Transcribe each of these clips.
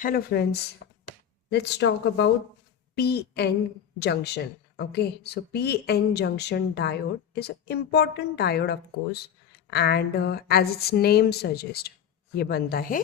Hello friends, let's talk about PN junction. Okay, so PN junction diode is an important diode of course, and as its name suggests, ये बनता है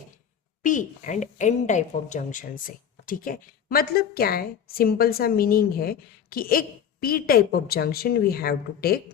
P and N type of junction से. ठीक है, मतलब क्या है? Simple सा मीनिंग है कि एक P type of junction we have to take,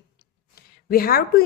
we have to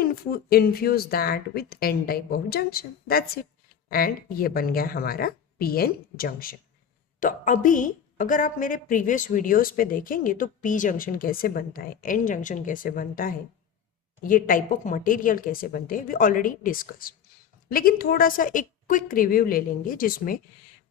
infuse that with N type of junction. That's it. And ये बन गया हमारा PN junction. तो अभी अगर आप मेरे प्रीवियस वीडियोस पे देखेंगे तो पी जंक्शन कैसे बनता है, एन जंक्शन कैसे बनता है, ये टाइप ऑफ मटेरियल कैसे बनते हैं, वी ऑलरेडी डिस्कस. लेकिन थोड़ा सा एक क्विक रिव्यू ले लेंगे जिसमें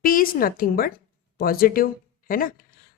P is nothing but positive, है ना.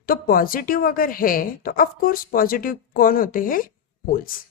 तो पॉजिटिव अगर है तो ऑफ कोर्स पॉजिटिव कौन होते हैं? होल्स.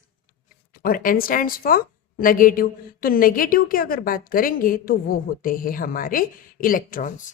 और एन स्टैंड्स फॉर नेगेटिव. तो नेगेटिव की अगर बात करेंगे तो वो होते हैं हमारे इलेक्ट्रॉन्स.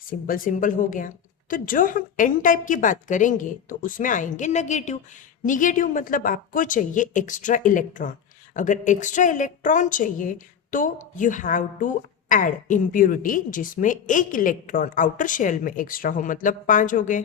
सिंपल सिंपल हो गया. तो जो हम एन टाइप की बात करेंगे तो उसमें आएंगे नेगेटिव. निगेटिव मतलब आपको चाहिए एक्स्ट्रा इलेक्ट्रॉन. अगर एक्स्ट्रा इलेक्ट्रॉन चाहिए तो you have to add impurity जिसमें एक इलेक्ट्रॉन आउटर शेल में एक्स्ट्रा हो, मतलब 5 हो गए,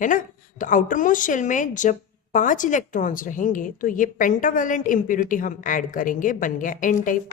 है ना. तो आउटर मोस्ट शेल में जब 5 इलेक्ट्रॉन्स रहेंगे तो ये पेंटावैलेंट इम्प्योरिटी हम ऐड करेंगे, बन गया एन टाइप.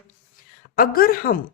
अगर हम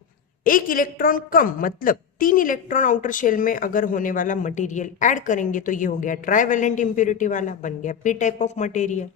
एक इलेक्ट्रॉन कम मतलब 3 इलेक्ट्रॉन आउटर शेल में अगर होने वाला मटेरियल ऐड करेंगे तो ये हो गया ट्राइवेलेंट इम्प्योरिटी वाला, बन गया पी टाइप ऑफ मटेरियल.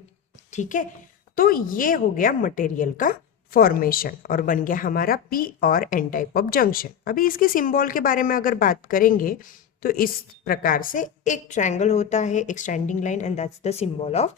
ठीक है, तो ये हो गया मटेरियल का फॉर्मेशन और बन गया हमारा पी और एन टाइप ऑफ जंक्शन. अभी इसके सिंबल के बारे में अगर बात करेंगे तो इस प्रकार से एक ट्रायंगल होता है, एक standing line, and that's the symbol of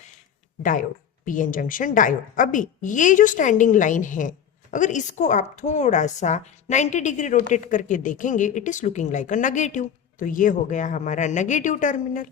diode, PN junction diode. अभी ये जो स्टैंडिंग लाइन है अगर इसको आप थोड़ा सा 90 डिग्री रोटेट करके देखेंगे, it is looking like a negative. तो ये हो गया हमारा नेगेटिव टर्मिनल,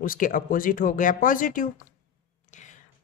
उसके अपोजिट हो गया पॉजिटिव.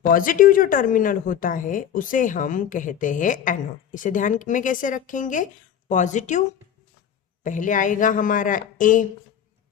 पॉजिटिव जो टर्मिनल होता है उसे हम कहते हैं एनोड. इसे ध्यान में कैसे रखेंगे? पॉजिटिव पहले आएगा हमारा ए,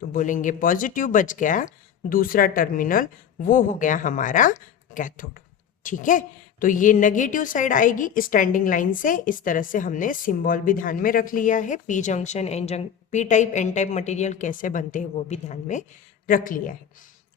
तो बोलेंगे पॉजिटिव, बच गया दूसरा टर्मिनल, वो हो गया हमारा कैथोड. ठीक है, तो ये नेगेटिव साइड आएगी स्टैंडिंग लाइन से. इस तरह से हमने सिंबल भी ध्यान में रख लिया है. P junction N junction, P type N type material कैसे बनते हैं वो भी ध्यान में रख लिया है.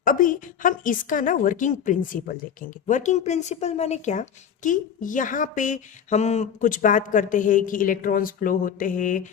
अभी हम इसका ना वर्किंग प्रिंसिपल देखेंगे. वर्किंग प्रिंसिपल माने क्या कि यहाँ पे हम कुछ बात करते हैं कि इलेक्ट्रॉन्स फ्लो होते हैं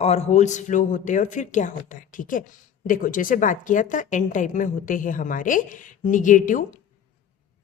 और होल्स फ्लो होते हैं और फिर क्या होता है. ठीक है, देखो जैसे बात किया था एन टाइप में होते हैं हमारे निगेटिव,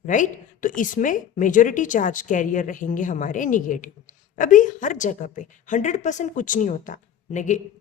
राइट. तो इसमें मेजॉरिटी चार्ज कैरियर रहेंगे हमारे निगेटिव. अभी हर जगह पे 100% कुछ नहीं होता,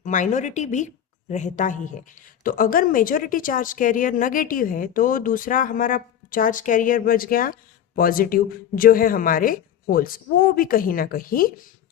माइनॉरिटी भी रहता ही है. तो अगर मेजॉरिटी चार्ज कैरियर नेगेटिव है तो दूसरा हमारा चार्ज कैरियर बच गया पॉजिटिव, जो है हमारे होल्स. वो भी कहीं ना कहीं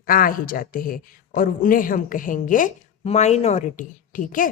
आ ही जाते हैं और उन्हें हम कहेंगे माइनॉरिटी. ठीक है,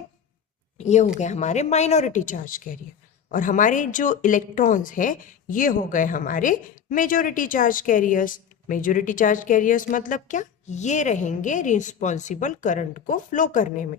ये हो गया हमारे माइनॉरिटी चार्ज कैरियर. और हमारे जो इलेक्ट्रॉन्स हैं ये हो गए हमारे majority charge carriers. Majority charge carriers मतलब क्या? ये रहेंगे रिस्पॉन्सिबल करंट को फ्लो करने में.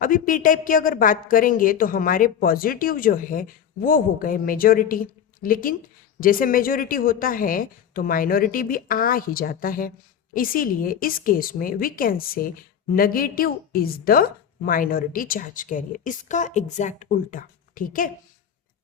अभी पी टाइप की अगर बात करेंगे तो हमारे पॉजिटिव जो है वो हो गए मेजॉरिटी. लेकिन जैसे मेजॉरिटी होता है तो माइनॉरिटी भी आ ही जाता है. इसीलिए इस केस में we can say negative is the minority charge carrier, इसका एग्जैक्ट उल्टा. ठीक है,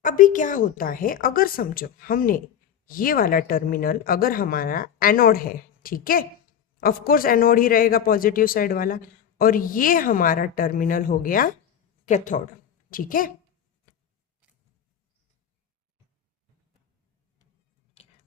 अभी क्या होता है अगर समझो हमने ये वाला टर्मिनल अगर हमारा एनोड है, ठीक है, ऑफ कोर्स एनोड ही रहेगा पॉजिटिव साइड वाला, और ये हमारा टर्मिनल हो गया कैथोड. ठीक है,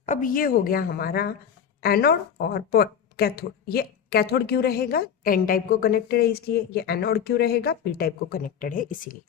अब ये हो गया हमारा एनोड और कैथोड. ये कैथोड क्यों रहेगा? एन टाइप को कनेक्टेड है इसलिए. ये एनोड क्यों रहेगा? पी टाइप को कनेक्टेड है इसीलिए.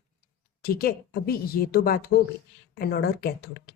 ठीक है, अभी ये तो बात हो गई एनोड और कैथोड की.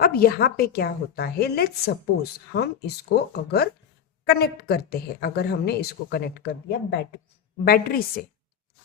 अब यहाँ पे क्या होता है, लेट्स सपोज हम इसको अगर कनेक्ट करते हैं, अगर हमने इसको कनेक्ट कर दिया बैटरी से,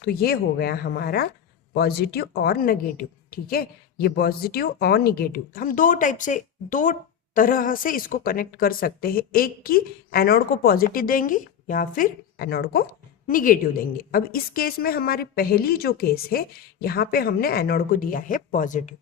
तो ये हो गया हमारा पॉजिटिव और नेगेटिव. ठीक है, ये पॉजिटिव और नेगेटिव हम दो टाइप से, दो तरह से इसको कनेक्ट कर सकते हैं. एक की एनोड को पॉजिटिव देंगे या फिर एनोड को निगेटिव देंगे. अब इस केस में हमारी पहली जो केस है यहाँ पे हमने एनोड को दिया है पॉजिटिव.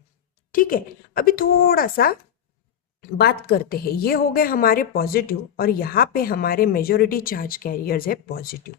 ठीक है, अभी थोड़ा सा बात करते हैं. ये हो गए हमारे पॉजिटिव और यहाँ पे हमारे मेजॉरिटी चार्ज कैरियर्स है पॉजिटिव.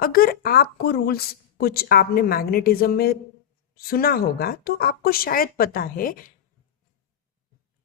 अगर आपको रूल्स कुछ आपने मैग्नेटिज्म में सुना होगा तो आपको शायद पता है,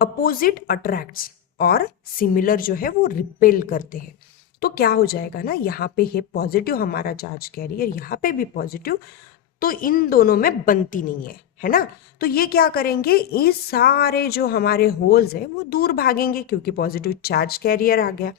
अपोजिट अट्रैक्ट्स और सिमिलर जो है वो रिपेल करते हैं। तो क्या हो जाएगा ना, यहाँ पे है पॉजिटिव हमारा चार्ज कैरियर, यहाँ पे भी पॉजिटिव, तो इन दोनों में बनती नहीं है ना। तो ये क्या करेंगे, ये सारे जो हमारे होल्स हैं वो दूर भागेंगे क्योंकि पॉजिटिव चार्ज कैरियर आ गया।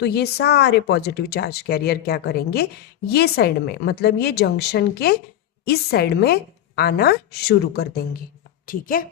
तो ये सारे पॉजिटिव चार्ज कैरियर क्या करेंगे, ये साइड में, मतलब ये जंक्शन के इस साइड में आना शुरू कर देंगे। ठीक है,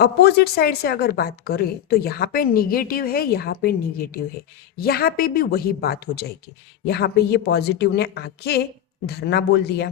अपोजिट साइड से अगर बात करें तो यहाँ पे निगेटिव है, यहाँ पे निगेटिव है, यहाँ पे भी वही बात हो जाएगी। यहाँ पे ये पॉजिटिव ने आके धरना बोल दिया,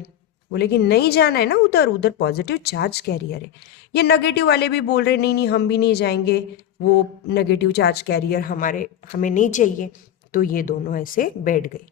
बोले कि नहीं जाना है ना उधर, उधर पॉजिटिव चार्ज कैरियर है। ये नेगेटिव वाले भी बोल रहे नहीं नहीं हम भी नहीं जाएंगे, वो नेगेटिव चार्ज कैरियर हमें नहीं चाहिए। तो ये दोनों ऐसे बैठ गए।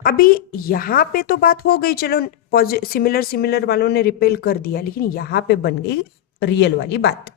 अभी यहाँ पे तो बात हो गई, चलो सिमिलर सिमिलर वालों ने रिपेल कर दिया, लेकिन यहाँ पे बन गई रियल वाली बात।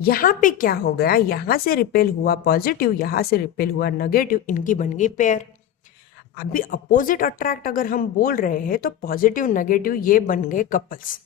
यहाँ पे क्या हो गया, यहाँ से रिपेल हुआ पॉजिटिव, यहाँ से रिपेल हुआ नेगेटिव, इनकी बन गई पेयर। अभी अपोजिट अट्रैक्ट अगर हम बोल रहे हैं तो पॉजिटिव नेगेटिव ये बन गए कपल्स।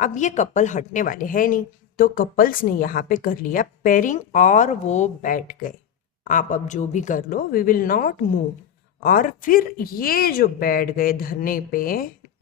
अब ये कपल हटने वाले हैं नहीं, तो कपल्स ने यहाँ पे कर लिया पेयरिंग और वो बैठ गए। आप अब जो भी कर लो, वी विल नॉट मूव। और फिर ये जो बैठ गए धरने पे,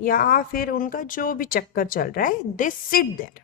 या फिर उनका जो भी चक्कर चल रहा है, दे सिट देयर।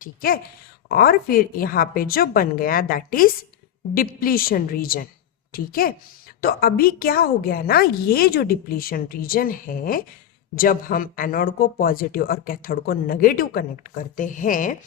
ठीक है, और फिर यहाँ पे जो बन गया दैट इज डिप्लीशन रीजन। ठीक है, तो अभी क्या हो गया ना, ये जो डिप्लीशन रीजन है, जब हम एनोड को पॉजिटिव और कैथोड को नेगेटिव कनेक्ट करते हैं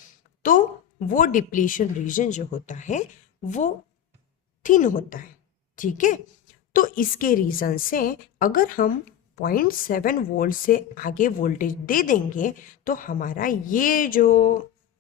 तो वो डिप्लीशन रीजन जो होता है वो थिन होता है। ठीक है, तो इसके रीजन से अगर हम 0.7 वोल्ट से आगे वोल्टेज दे देंगे तो हमारा ये जो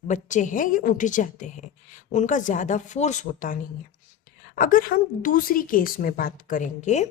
बच्चे हैं ये उठ जाते हैं, उनका ज़्यादा फोर्स होता नहीं है। अगर हम दूसरी केस में बात करेंगे,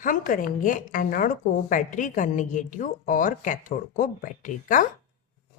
हम करेंगे एनोड को बैटरी का नेगेटिव और कैथोड को बैटरी का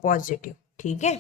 पॉजिटिव। ठीक है,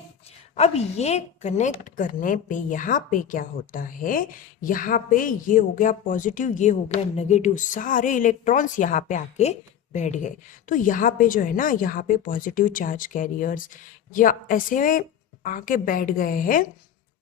अब ये कनेक्ट करने पे यहाँ पे क्या होता है, यहाँ पे ये हो गया पॉजिटिव, ये हो गया नेगेटिव, सारे इलेक्ट्रॉन्स यहाँ पे आके बैठ गए। तो यहाँ पे जो है ना, यहाँ पे पॉजिटिव चार्ज कैरियर्स या ऐसे आके बैठ गए हैं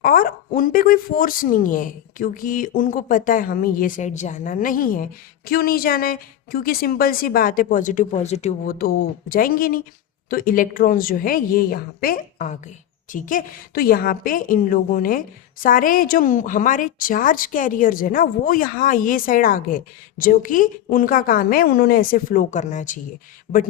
और उन पे कोई फोर्स नहीं है क्योंकि उनको पता है हमें ये साइड जाना नहीं है। क्यों नहीं जाना है, क्योंकि सिंपल सी बात है, पॉजिटिव पॉजिटिव वो तो जाएंगे नहीं, तो इलेक्ट्रॉन्स जो है ये यहाँ पे आ गए। ठीक है, तो यहाँ पे इन लोगों ने सारे जो हमारे चार्ज कैरियर्स है ना वो यहाँ ये साइड आ गए, जो कि उनका काम है, उन्होंने ऐसे फ्लो करना चाहिए, बट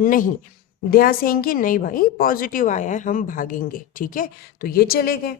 नहीं, दे आर सेइंग कि नहीं भाई पॉजिटिव आया है हम भागेंगे। ठीक है, तो ये चले गए।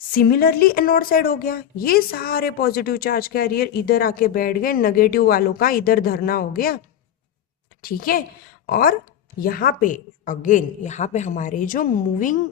सिमिलरली एनोड साइड हो गया, ये सारे पॉजिटिव चार्ज कैरियर इधर आके बैठ गए, नेगेटिव वालों का इधर धरना हो गया। ठीक है, और यहाँ पे अगेन यहाँ पे हमारे जो मूविंग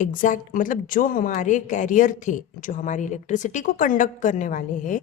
एग्जैक्ट, मतलब जो हमारे कैरियर थे, जो हमारी इलेक्ट्रिसिटी को कंडक्ट करने वाले हैं,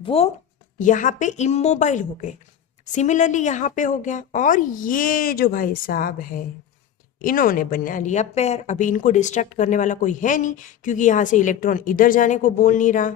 वो यहाँ पे इमोबाइल हो गए। सिमिलरली यहाँ पे हो गया, और ये जो भाई साहब है इन्होंने बना लिया पेयर। अभी इनको डिस्ट्रैक्ट करने वाला कोई है नहीं क्योंकि यहाँ से इलेक्ट्रॉन इधर जाने को बोल नहीं रहा,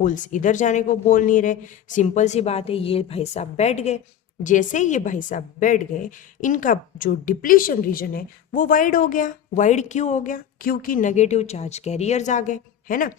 होल्स इधर जाने को बोल नहीं रहे। सिंपल सी बात है, ये भाई साहब बैठ गए। जैसे ही ये भाई साहब बैठ गए, इनका जो डिप्लीशन रीजन है वो वाइड हो गया। वाइड क्यों हो गया, क्योंकि नेगेटिव चार्ज कैरियर्स आ गए, है ना।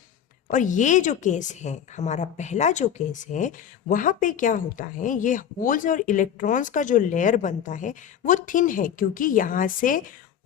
और ये जो केस है, हमारा पहला जो केस है, वहाँ पे क्या होता है, ये होल्स और इलेक्ट्रॉन्स का जो लेयर बनता है वो थिन है क्योंकि यहाँ से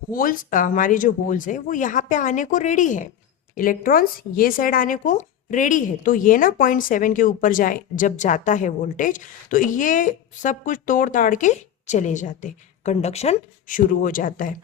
होल्स, हमारे जो होल्स है वो यहाँ पे आने को रेडी है, इलेक्ट्रॉन्स ये साइड आने को रेडी है। तो ये ना 0.7 के ऊपर जाए जब जाता है वोल्टेज, तो ये सब कुछ तोड़ ताड़ के चले जाते, कंडक्शन शुरू हो जाता है।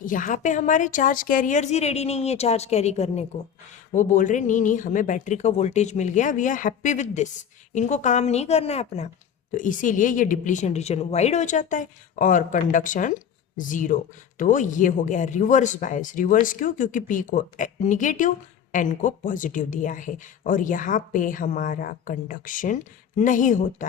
यहाँ पे हमारे चार्ज कैरियर्स ही रेडी नहीं है चार्ज कैरी करने को, वो बोल रहे नहीं नहीं हमें बैटरी का वोल्टेज मिल गया, we are happy with this, इनको काम नहीं करना है अपना। तो इसीलिए ये डिप्लीशन रीजन वाइड हो जाता है और कंडक्शन जीरो। तो ये हो गया रिवर्स बायस। रिवर्स क्यों, क्योंकि पी को निगेटिव, एन को पॉजिटिव दिया है, और यहाँ पे हमारा कंडक्शन नहीं होता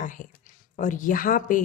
है, और यहाँ पे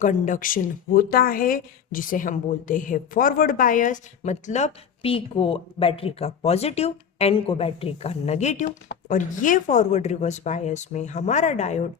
कंडक्शन होता है जिसे हम बोलते हैं फॉरवर्ड बायस। मतलब पी को बैटरी का पॉजिटिव, एन को बैटरी का नेगेटिव, और ये फॉरवर्ड रिवर्स बायस में हमारा diode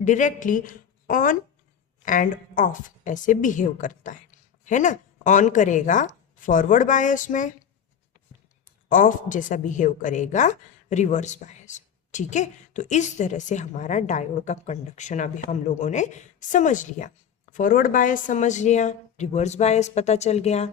directly on end of ऐसे बिहेव करता है ना। ऑन करेगा फॉरवर्ड बायस में, ऑफ जैसा बिहेव करेगा रिवर्स बायस। ठीक है, तो इस तरह से हमारा डायोड का कंडक्शन अभी हम लोगों ने समझ लिया। फॉरवर्ड बायस समझ लिया, रिवर्स बायस पता चल गया,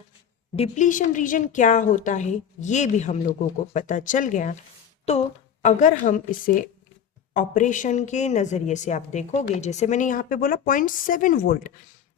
डिप्लीशन रीजन क्या होता है ये भी हम लोगों को पता चल गया। तो अगर हम इसे ऑपरेशन के नज़रिए से आप देखोगे, जैसे मैंने यहाँ पे बोला 0.7 वोल्ट,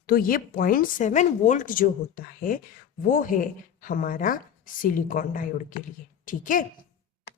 तो ये 0.7 वोल्ट जो होता है वो है हमारा सिलिकॉन डायोड के लिए। ठीक है,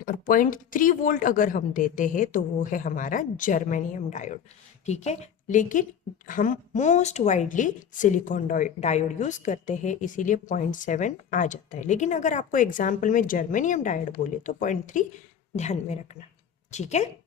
और 0.3 वोल्ट अगर हम देते हैं तो वो है हमारा जर्मेनियम डायोड। ठीक है, लेकिन हम most widely silicon diode use करते हैं, इसीलिए 0.7 आ जाता है। लेकिन अगर आपको एग्जाम्पल में जर्मेनियम डायोड बोले तो 0.3 ध्यान में रखना। ठीक है।